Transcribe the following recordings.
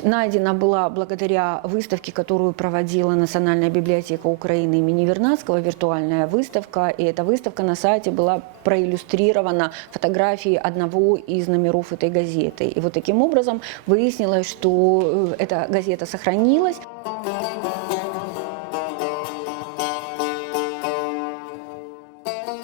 есть найдена была благодаря выставке, которую проводила Национальная библиотека Украины имени Вернадского, виртуальная выставка. И эта выставка на сайте была проиллюстрирована фотографией одного из номеров этой газеты. И вот таким образом выяснилось, что эта газета сохранилась.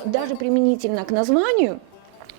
Даже применительно к названию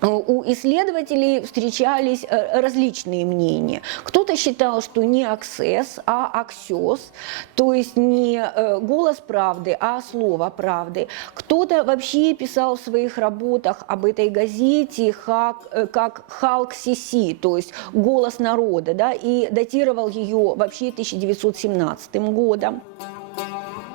у исследователей встречались различные мнения. Кто-то считал, что не аксес, а аксес, то есть не голос правды, а слово правды. Кто-то вообще писал в своих работах об этой газете как Халк Сиси, то есть голос народа, да, и датировал ее вообще 1917 годом.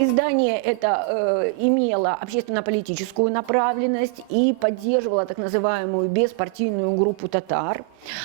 Издание это имело общественно-политическую направленность и поддерживало так называемую беспартийную группу татар.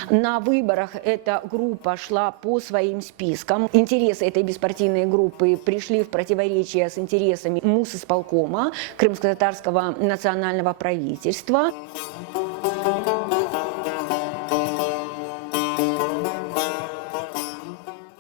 На выборах эта группа шла по своим спискам. Интересы этой беспартийной группы пришли в противоречие с интересами Мусисполкома, Крымско-татарского национального правительства.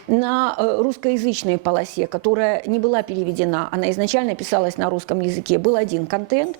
На русскоязычной полосе, которая не была переведена, она изначально писалась на русском языке, был один контент,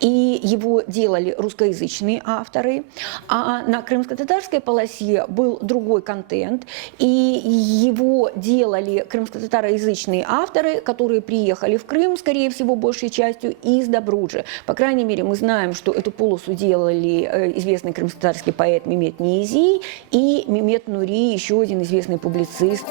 и его делали русскоязычные авторы, а на крымско-татарской полосе был другой контент, и его делали крымско-татароязычные авторы, которые приехали в Крым, скорее всего, большей частью из Добруджи. По крайней мере, мы знаем, что эту полосу делали известный крымско-татарский поэт Мемет Ниязий и Мемет Нури, еще один известный публицист.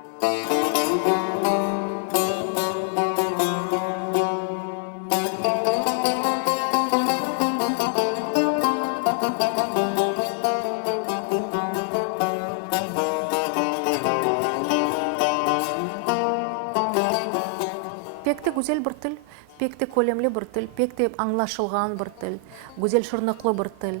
Пек те güzel bir til, pek de kolemli bir til, pek de аңлашылған bir til, güzel шырныклы bir til.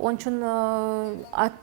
Onun için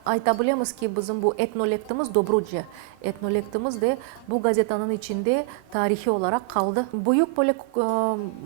ayta bilemiz ki bizim bu etnolektimіз Добруджа. Etnolektimіз de bu gazetanın içinde tarihi olarak kaldı. Büyük böyle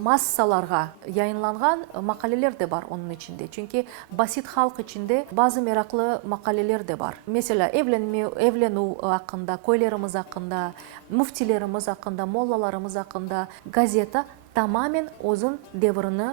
massalarga yayınlanған makaleler de var onun içinde. Çünkü basit halk içinde bazı meraklı makaleler de var. Mesela evlenu hakkında, koylarımız hakkında, müftilerimiz hakkında, mollalarımız hakkında gazeta tamamen uzun devrini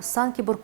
sanki bir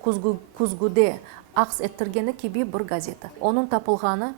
kuzgude aks ettirgeni gibi bir gazeta. Onun tapılğanı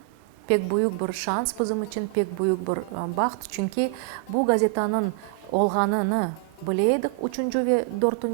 pek büyük bir şans bizim için, pek büyük bir baxt. Çünkü bu gazetanın olğanını bileydik 3. ve 4.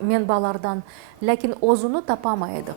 menbalardan, lakin ozunu tapamaydık.